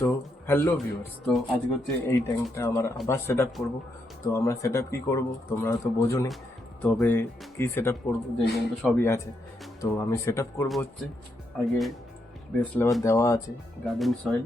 তো hello viewers, তো আজকে হচ্ছে এই ট্যাঙ্কটা আমার আবার সেট আপ করবো। তো আমরা সেট আপ কী করবো তোমরা তো বোঝোনি, তবে কী সেট আপ করবো যেখানে তো সবই আছে। তো আমি সেট আপ করবো হচ্ছে আগে বেস লেভার দেওয়া আছে, গার্ডেন সয়েল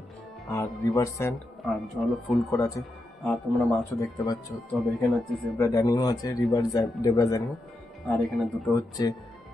আর রিভার স্যান্ড আর জলও ফুল করা আছে। আর তোমরা মাছও দেখতে পাচ্ছ। তবে এখানে হচ্ছে জেব্রা ড্যানিও আছে, ডেব্রা ড্যানিও। আর এখানে দুটো হচ্ছে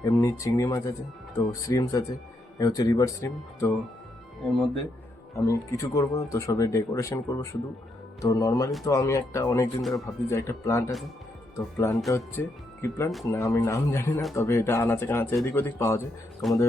এমনি চিংড়ি মাছ আছে, তো শ্রিমস আছে, এ হচ্ছে রিভার শ্রিম। তো এর মধ্যে আমি কিছু করব না, তো সবে ডেকোরেশন করব শুধু। তো নর্মালি তো আমি একটা অনেক দিন ধরে ভাবছি যে একটা প্লান্ট আছে, তো প্লান্টটা হচ্ছে কি প্লান্ট না আমি নাম জানি না, তবে এটা আনাচে কানাচে এদিক ওদিক পাওয়া যায়, তোমাদের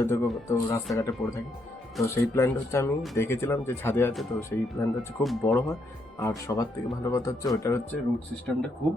তো রাস্তাঘাটে পড়ে থাকে। তো সেই প্ল্যান্ট হচ্ছে আমি দেখেছিলাম যে ছাদে আছে, তো সেই প্ল্যান্ট হচ্ছে খুব বড় হয়। আর সবার থেকে ভালো কথা হচ্ছে ওটার হচ্ছে রুট সিস্টেমটা খুব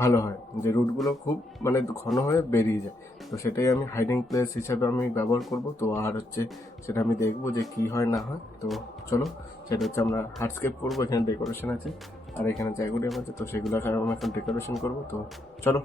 ভালো হয়, যে রুটগুলো খুব মানে ঘন হয়ে বেরিয়ে যায়। তো সেটাই আমি হাইডিং প্লেস হিসাবে আমি ব্যবহার করব। তো আর হচ্ছে সেটা আমি দেখবো যে কি হয় না হয়। তো চলো, সেটা হচ্ছে আমরা হার্ডস্কেপ করবো, এখানে ডেকোরেশন আছে আর এখানে জায়গাটিও আছে, তো সেগুলো আমি এখন ডেকোরেশন করবো। তো চলো।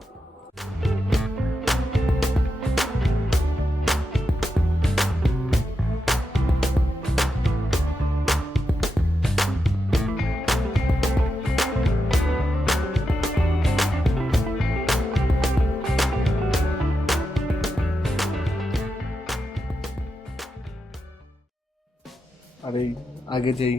আর এই আগে যেই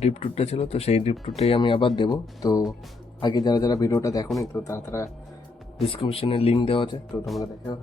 ড্রিপ ট্যুরটা ছিল, তো সেই ড্রিপ ট্যুরটাই আমি আবার দেবো। তো আগে যারা যারা ভিডিওটা দেখোনি, তো তারা ডিসক্রিপশনে লিঙ্ক দেওয়া আছে, তো তোমরা দেখো।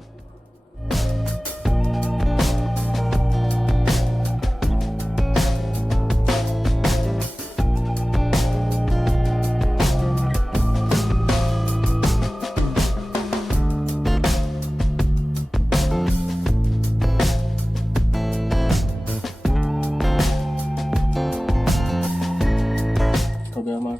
তবে আমার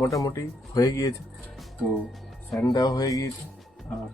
মোটামুটি হয়ে গিয়েছে। তো স্যান্ড দেওয়া হয়ে গিয়েছে আর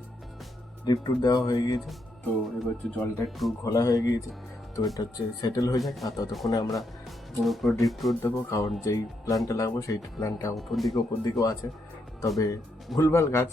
ড্রিপ টুর দেওয়া হয়ে গিয়েছে। তো এবার হচ্ছে জলটা একটু ঘোলা হয়ে গিয়েছে, তো এটা হচ্ছে সেটেল হয়ে যায়। আর ততক্ষণে আমরা পুরো ড্রিপ টুর দেবো, কারণ যেই প্ল্যানটা লাগবো সেই প্ল্যানটা ওপর দিকেও আছে। তবে ভুলভাল গাছ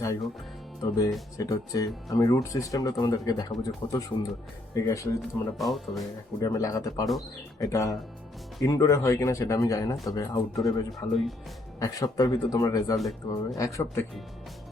যাই হোক, তবে সেটা হচ্ছে আমি রুট সিস্টেমটা তোমাদেরকে দেখাবো যে কত সুন্দর। এই গাছটা যদি তোমরা পাও তবে অ্যাকুরিয়ামে লাগাতে পারো। এটা ইনডোরে হয় কিনা সেটা আমি জানি না, তবে আউটডোরে বেশ ভালোই। 1 সপ্তাহের ভিতর তোমরা রেজাল্ট দেখতে পাবে। 1 সপ্তাহ কি,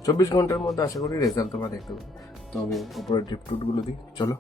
24 ঘন্টার মধ্যে আশা করি রেজাল্ট তোমরা দেখতে পাবে। তো আমি ওপরে ড্রিপ টুটগুলো দিই, চলো।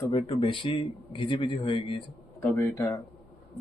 তবে একটু বেশি ঘিজিবিজি হয়ে গিয়েছে, তবে এটা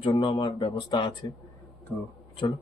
জন্য আমার ব্যবস্থা আছে। তো চলো।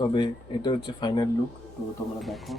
তবে এটা হচ্ছে ফাইনাল লুক। তো তোমরা দেখো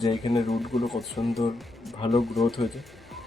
যে এখানে রুটগুলো কত সুন্দর ভালো গ্রোথ হয়েছে।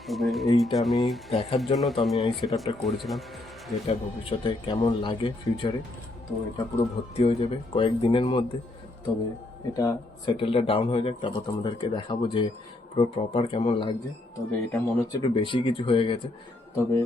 তবে এইটা আমি দেখার জন্য তো আমি এই সেট আপটা করেছিলাম, যে এটা ভবিষ্যতে কেমন লাগে ফিউচারে। তো এটা পুরো ভর্তি হয়ে যাবে কয়েকদিনের মধ্যে। তবে এটা সেটেলটা ডাউন হয়ে যাক, তারপর তোমাদেরকে দেখাবো যে পুরো প্রপার কেমন লাগছে। তবে এটা মনে হচ্ছে একটু বেশি কিছু হয়ে গেছে। তবে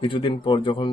কিছুদিন পর যখন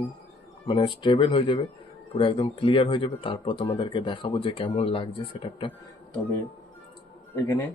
মানে স্টেবল হয়ে যাবে, পুরো একদম ক্লিয়ার হয়ে যাবে, তারপর তোমাদেরকে দেখাবো যে কেমন লাগছে সেটআপটা। তবে এখানে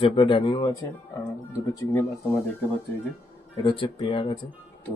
জেব্রা ড্যানিও আছে, আর দুটো চিংড়ি মাছ তোমরা দেখতে পাচ্ছ, এই যে এটা হচ্ছে পেয়ার আছে। তো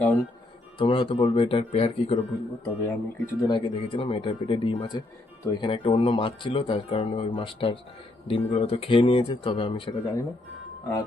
কারণ তোমরা হয়তো বলবে এটার পেয়ার কী করে বুঝবো, তবে আমি কিছুদিন আগে দেখেছিলাম এটার পেটে ডিম আছে। তো এখানে একটা অন্য মাছ ছিল, তার কারণে ওই মাছটার ডিমগুলো তো খেয়ে নিয়েছে, তবে আমি সেটা জানি না। আর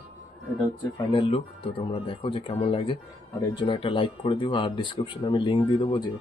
এটা হচ্ছে ফাইনাল লুক, তো তোমরা দেখো যে কেমন লাগছে। আর এর জন্য একটা লাইক করে দিও, আর ডিসক্রিপশনে আমি লিঙ্ক দিয়ে দেবো যে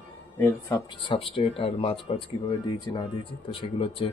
এর সাবস্ট্রেট আর মাছ ফাছ কীভাবে দিয়েছি না দিয়েছি, তো সেগুলো হচ্ছে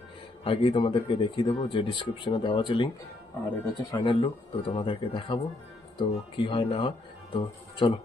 আগেই তোমাদেরকে দেখিয়ে দেবো, যে ডিসক্রিপশনে দেওয়া আছে লিঙ্ক। আর এটা হচ্ছে ফাইনাল লুক, তো তোমাদেরকে দেখাবো তো কি হয় না হয়। তো চলো।